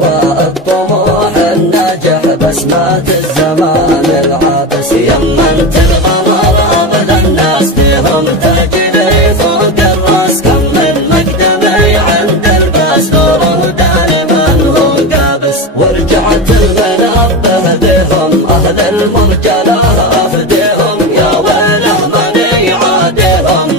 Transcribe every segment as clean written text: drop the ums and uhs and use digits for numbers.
والطموح الناجح بسمات الزمان العابس. يمنت القمر ابد الناس فيهم تجري فوق الراس، كم من مقدمي عند الباس نوره دائما هو قابس. ورجعت المنبه بهم اهل المرجله افديهم، يا ويله من يعاديهم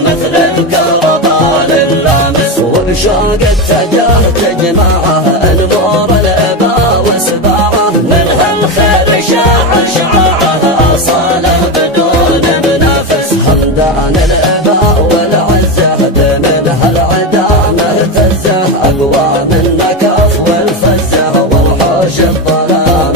مثل الكربال اللامس. وبشوق اتجاه تجمعه النور الاباء وسباعه، من هالخير شاع شعاعه اصاله بدون منافس. همدان الاباء والعزه بمن هالعدا مهتزه، اقوى من نكاف والفزه والحوش الظلام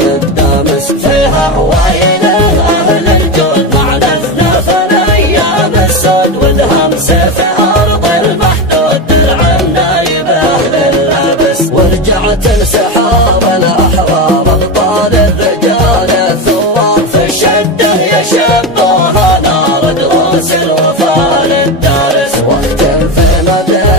الدامس. فيها وايله اهل الجود مع الازناف الايام السود، ودهم سيف ارض المحدود درع النايب اهل اللابس. ورجعت